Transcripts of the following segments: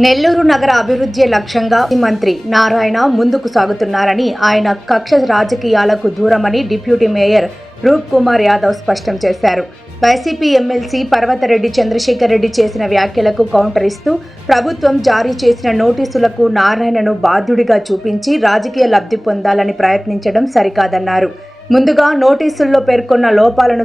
నెల్లూరు నగర అభివృద్ధి లక్ష్యంగా మంత్రి నారాయణ ముందుకు సాగుతున్నారని, ఆయన కక్ష రాజకీయాలకు దూరమని డిప్యూటీ మేయర్ రూప్ కుమార్ యాదవ్ స్పష్టం చేశారు. వైసీపీ ఎమ్మెల్సీ పర్వతరెడ్డి చంద్రశేఖర్ రెడ్డి చేసిన వ్యాఖ్యలకు కౌంటర్ ఇస్తూ ప్రభుత్వం జారీ చేసిన నోటీసులకు నారాయణను బాధ్యుడిగా చూపించి రాజకీయ లబ్ధి పొందాలని ప్రయత్నించడం సరికాదన్నారు. ముందుగా నోటీసుల్లో పేర్కొన్న లోపాలను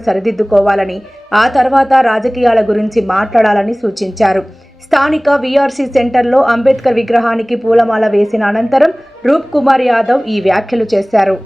సరిదిద్దుకోవాలని, ఆ తర్వాత రాజకీయాల గురించి మాట్లాడాలని సూచించారు. స్థానిక వీఆర్సీ సెంటర్లో అంబేద్కర్ విగ్రహానికి పూలమాల వేసిన అనంతరం రూప్ కుమార్ యాదవ్ ఈ వ్యాఖ్యలు చేశారు.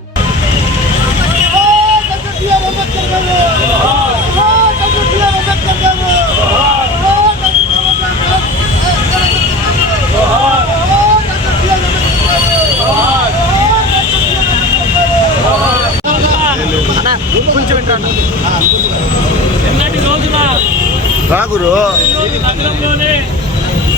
నగరంలోనే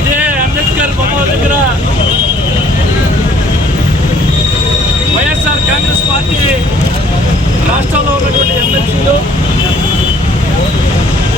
ఇదే అంబేద్కర్ బొమ్మ దగ్గర వైఎస్ఆర్ కాంగ్రెస్ పార్టీ రాష్ట్రంలో ఉన్నటువంటి ఎమ్మెల్సీలు,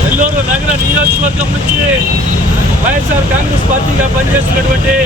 నెల్లూరు నగర నియోజకవర్గం నుంచి వైఎస్ఆర్ కాంగ్రెస్ పార్టీగా పనిచేస్తున్నటువంటి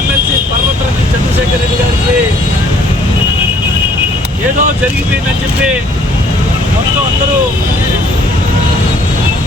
ఎమ్మెల్సీ పర్వతరెడ్డి చంద్రశేఖర్ రెడ్డి గారికి ఏదో జరిగిపోయిందని చెప్పి మొత్తం అందరూ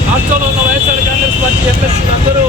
రాష్ట్రంలో ఉన్న వైఎస్ఆర్ కాంగ్రెస్ పార్టీ ఎమ్మెల్సీలు అందరూ,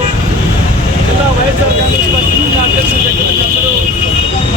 జిల్లా వైఎస్ఆర్ కాంగ్రెస్ పార్టీ అధ్యక్షుల దగ్గర నుంచి అందరూ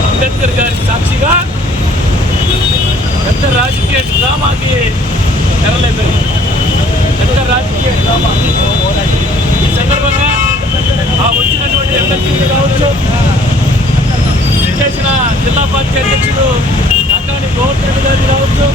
అంబేద్కర్ గారి సాక్షిగా పెద్ద రాజకీయ డ్రామాకి తెరలేపారు. పెద్ద రాజకీయ డ్రామా. ఈ సందర్భంగా ఆ వచ్చినటువంటి ఎమ్మెల్సీలు కావచ్చు, చేసిన జిల్లా పార్టీ అధ్యక్షుడు నక్కాని గోవర్ధన్ గారు కావచ్చు,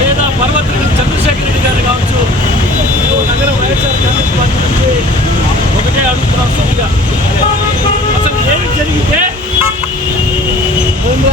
లేదా పర్వతరెడ్డి చంద్రశేఖర్ రెడ్డి గారు కావచ్చు, నగర వైఎస్ఆర్ కాంగ్రెస్ పార్టీ నుంచి ఒకటే అడుగుతున్నాం సరిగా. అసలు ఏమి జరిగితే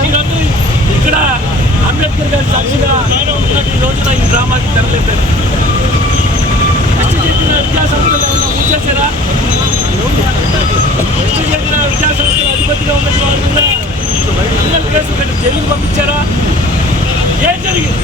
మీరందరూ ఇక్కడ అంబేద్కర్ గారి సాక్షిగా ఈ రోజున ఈ డ్రామాకి తెరలేపారు. ఎస్టీ చేసిన విద్యాసంస్థలు ఏమన్నా మూసేశారా? ఎస్టీ చేసిన విద్యాసంస్థలు అధిపతిగా ఉన్నటువంటి వారు కూడా క్రిమినల్ కేసు పెట్టి జైలుకు పంపించారా? ఏం జరిగింది?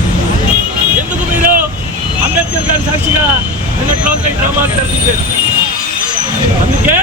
ఎందుకు మీరు అంబేద్కర్ గారి సాక్షిగా నిన్నట్లో ఈ డ్రామాకి తెరలేపారు? అందుకే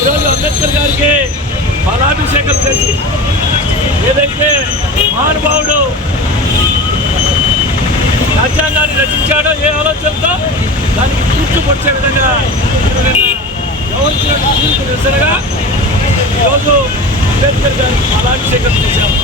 ఈరోజు అంబేద్కర్ గారికి పాలాభిషేకం చేసి ఏదైతే మహానుభావుడు రాజ్యాంగాన్ని రచించాడో, ఏ ఆలోచనతో దానికి పూర్తి పొడిచే విధంగా గౌరవించిన తీర్పు నిరసనగా ఈరోజు అంబేద్కర్ గారికి పాలాభిషేకం చేశాము.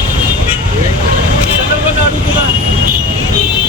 ఈ సందర్భంగా అడుగుతున్నా,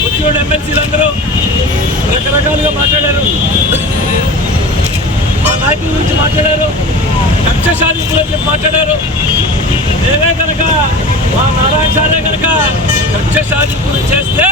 వచ్చిన ఎమ్మెల్సీలందరూ రకరకాలుగా మాట్లాడారు. మా నాయకుల గురించి మాట్లాడారు, కక్ష సాధింపులు అని చెప్పి మాట్లాడారు. మేమే కనుక, మా నారాయణ సారే కనుక కక్ష సాధింపులు చేస్తే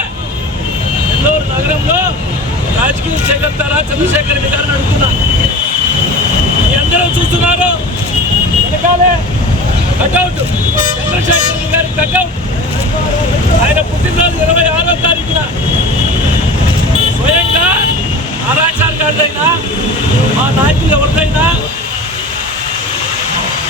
నెల్లూరు నగరంలో రాజకీయం చేయగలుగుతారా చంద్రశేఖర్ రెడ్డి గారిని అడుగుతున్నా. మీ అందరూ చూస్తున్నారు, వెనకాలే కటౌట్, చంద్రశేఖర్ రెడ్డి గారి కటౌట్. ఆయన పుట్టినరోజు 26వ తారీఖున స్వయంగా నారాయణ సార్ గారిదైనా, మా నాయకులు ఎవరిదైనా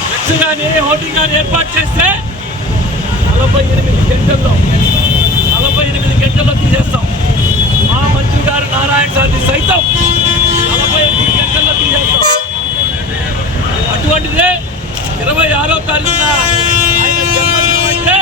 ఫ్లెక్స్ కానీ హోర్డింగ్ కానీ ఏర్పాటు చేస్తే 48 గంటల్లో తీసేస్తాం. మా మంత్రి గారు నారాయణ సార్ని సైతం 48 గంటల్లో తీసేస్తాం. అటువంటిదే 26వ తారీఖున ఆయన జన్మదినం అంటే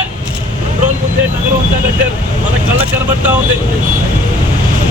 2 రోజుల ముందే నగరం అంతా కట్టారు. మన కళ్ళకు కనబడతా ఉంది.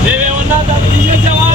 మేమేమన్నా దాన్ని తీసేసామా,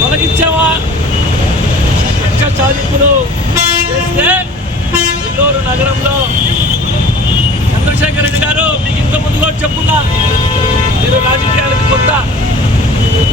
తొలగించామా? కక్ష సాధింపులు చేస్తే నెల్లూరు నగరంలో చంద్రశేఖర్ రెడ్డి గారు, మీకు ఇంత ముందు కూడా చెప్పున్నా, మీరు రాజకీయాలకు కొత్త.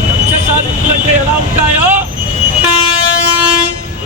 కక్ష సాధింపులు అంటే ఎలా ఉంటాయో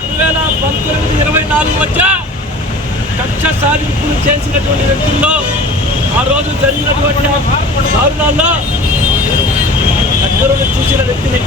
2019-24 మధ్య కక్ష సాధింపులు చేసినటువంటి వ్యక్తుల్లో ఆ రోజు జరిగినటువంటి దారుణాల్లో దగ్గరను చూసిన వ్యక్తినే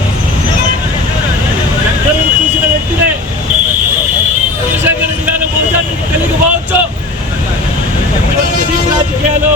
చంద్రశేఖర్ రెడ్డి గారు బహుశా మీకు తెలియకపోవచ్చు. రాజకీయాలు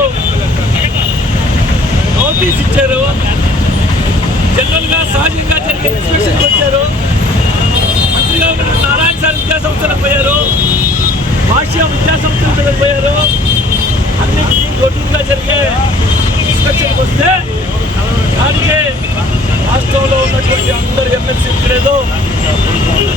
నోటీస్ ఇచ్చారు. జనరల్గా సహజంగా జరిగే ఇన్స్పెక్షన్కి వచ్చారు. మంత్రిగా ఉన్న నారాయణ సార్ విద్యాసంస్థలకు పోయారు, భాష్య విద్యాసంస్థలకు పోయారు. అన్నింటినీ రొటీన్గా జరిగే ఇన్స్పెక్షన్కి వస్తే దానికి ఆ రాష్ట్రంలో ఉన్నటువంటి అందరు ఎమ్మెల్సీ ఇక్కడేదో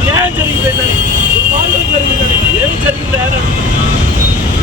న్యాయం జరిగిపోయిందని, దుర్మార్గం జరిగిందని, ఏమి జరిగింది ఆయన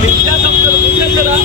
విద్యా సంస్థలు మూసేశారా?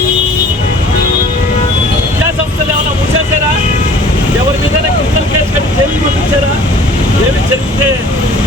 విద్యా సంస్థలు ఏమైనా మూసేశారా? ఎవరి మీద క్రిమినల్ కేసు కట్టి జైలు పంపించారా? ఏమి జరిగితే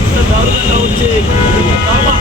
ఇంత దారుణంగా వచ్చి డ్రామా,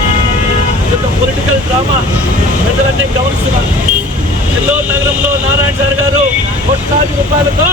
ఇంత పొలిటికల్ డ్రామా ప్రజలన్నీ గమనిస్తున్నారు. నెల్లూరు నగరంలో నారాయణ సార్ గారు కోట్లాది రూపాయలతో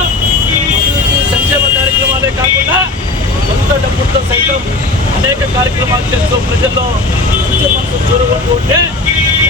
అభివృద్ధి సంక్షేమ కార్యక్రమాలే కాకుండా సొంత డబ్బులతో సైతం అనేక కార్యక్రమాలు చేస్తూ ప్రజల్లో మంచి మనసు చూరగొంటూ ఉంటే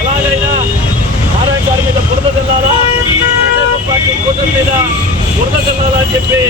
ఎలాగైనా నారాయణ గారి మీద బురద చల్లాలా, తెలుగుదేశం పార్టీ కూటమి మీద బురద చల్లాలా అని చెప్పి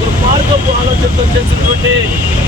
దుర్మార్గపు ఆలోచనతో చేసినటువంటి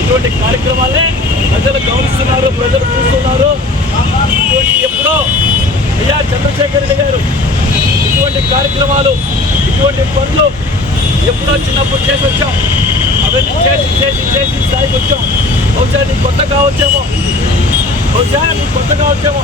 ఇటువంటి కార్యక్రమాలే ప్రజలు గమనిస్తున్నారు, ప్రజలు చూస్తున్నారు. ఇటువంటి ఎప్పుడో అయ్యా చంద్రశేఖర్ రెడ్డి గారు ఇటువంటి కార్యక్రమాలు, ఇటువంటి పనులు ఎప్పుడో చిన్నప్పుడు చేసి వచ్చాం. అవన్నీ చేసి చేసి చేసి స్థాయికి వచ్చాం. బహుశా నీకు కొత్త కావచ్చేమో,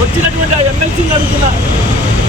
వచ్చినటువంటి ఆ ఎమ్మెల్సీని అడుగుతున్నా,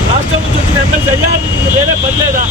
రాష్ట్రం నుంచి వచ్చిన ఎమ్మెల్సీ అయ్యా నీకు వేరే పని లేదా?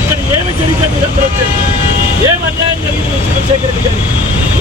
ఇక్కడ ఏమి జరిగితే మీరందరూ వచ్చారు? ఏం అన్యాయం జరిగింది చంద్రశేఖర్ రెడ్డి గారికి?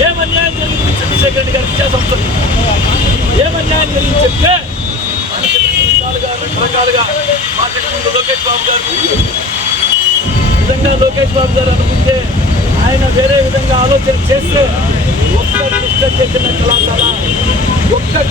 ఏం అన్యాయం జరిగింది చంద్రశేఖర్ రెడ్డి గారి విద్యా సంస్థలు? ఏం అన్యాయం జరిగింది చెప్తే మనకి రకరకాలుగా మాట్లాడే ముందు లోకేష్ బాబు గారు నిజంగా లోకేష్ బాబు గారు అనుకుంటే ఆయన వేరే విధంగా ఆలోచన చేస్తే ఒక్క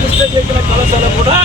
కృష్ణ చేసిన కళాశాల కూడా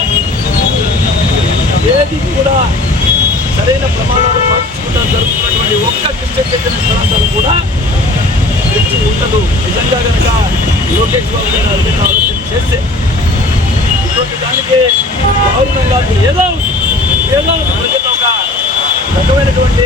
ఏది కూడా సరైన ప్రమాణాలు పాటించుకుంటూ జరుగుతున్నటువంటి ఒక్క కృష్ణ చేసిన కళాశాల కూడా తెచ్చి ఉండదు. నిజంగా కనుక లోకేష్ బాబు గారు ఆ విధంగా ఆలోచన చేస్తే ఇటువంటి దానికి గవర్నమెంట్ కాదు ఏదో ప్రజల్లో ఒక రకమైనటువంటి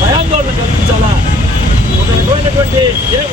భయాందోళన కల్పించాలా, ఒక రకమైనటువంటి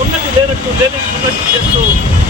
ఉన్నది లేనట్టు చేస్తూ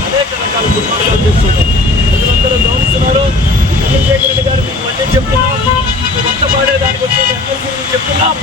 అనేక రకాల దుర్మార్గాలు చేస్తున్నారు. ప్రజలందరూ గమనిస్తున్నారు. చంద్రశేఖర్ రెడ్డి గారు మీకు మళ్ళీ చెప్తున్నాం, వంట పాడేదానికి వచ్చిన ఎమ్మెల్సీ చెప్తున్నాం,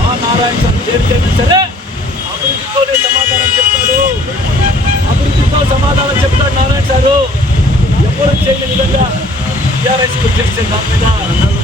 మా నారాయణ సార్ చేరికైనా సరే అభివృద్ధితోనే సమాధానం చెప్తాడు నారాయణ సారు. ఎవరు చేయని విధంగా టీఆర్ఎస్ స్కూల్ చేస్తే దాని మీద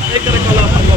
అనేక రకాల పనులు.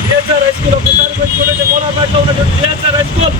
టీఎస్ఆర్ హై స్కూల్ ఒకసారి పెట్టుకుంటే మూలాపేటలో ఉన్నటువంటి టీఎస్ఆర్ హై స్కూల్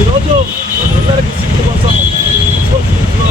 ఈరోజు అందరికీ సీట్ల కోసం స్కూల్స్లో సీట్లు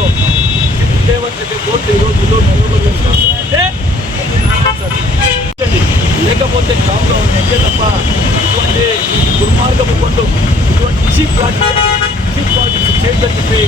లేవని కోర్టు ఈరోజు అంటే లేకపోతే కాపులో ఉంటే తప్ప ఇటువంటి దుర్మార్గపు పనులు, ఇటువంటి చీప్ పాలిటిక్స్ చేయదని చెప్పి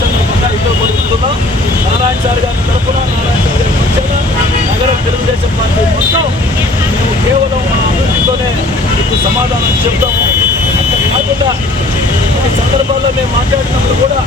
సందర్భంగా ఇద్దరు పడుతున్నాం. నారాయణ సార్ గారి తరఫున, నారాయణ సార్ గారి పక్షాన నగరం తెలుగుదేశం పార్టీ మొత్తం మేము కేవలం మా అభివృద్ధితోనే మీకు సమాధానం చెప్తాము. అంత కాకుండా ఈ సందర్భాల్లో మేము మాట్లాడినప్పుడు కూడా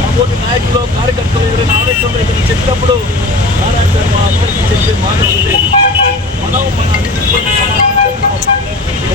మా పోటీ నాయకులు, కార్యకర్తలు ఎవరైనా ఆవేశంలో ఏదైనా చెప్పినప్పుడు నారాయణ సార్ మా అందరికీ చెప్పే మాట ఉంది, మనం మన అభివృద్ధితోనే సమాధానం చెప్తాం,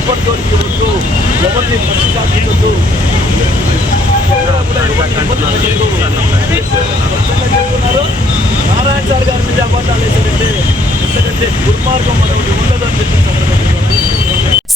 ఎవరితో వద్దు, ఎవరిని పక్షికాపించొద్దు, చెప్తున్నారు. నారాయణ సార్ గారి మీద అబద్ధాలు వేసారంటే ఎందుకంటే దుర్మార్గం మనకి ఉండదని చెప్పి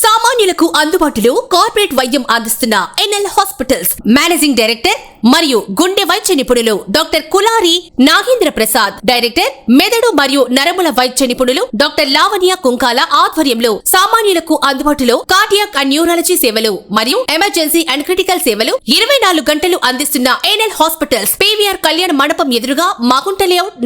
సామాన్యులకు అందుబాటులో కార్పొరేట్ వైద్యం అందిస్తున్న ఎన్ఎల్ హాస్పిటల్స్ మేనేజింగ్ డైరెక్టర్ మరియు గుండె వైద్య నిపుణులు డాక్టర్ కులారి నాగేంద్ర ప్రసాద్, డైరెక్టర్ మెదడు మరియు నరముల వైద్య నిపుణులు డాక్టర్ లావణ్య కుంకాల ఆధ్వర్యంలో సామాన్యులకు అందుబాటులో కార్డియాక్ అండ్ న్యూరాలజీ సేవలు మరియు ఎమర్జెన్సీ అండ్ క్రిటికల్ సేవలు 24 గంటలు అందిస్తున్న ఎన్ఎల్ హాస్పిటల్స్ పీవీఆర్ కళ్యాణ మండపం ఎదురుగా మాగుంట లేఅవుట్,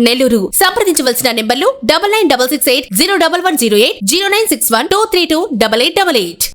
నెల్లూరు. సంప్రదించవలసిన నెంబర్లు 9966801108, 0961232888.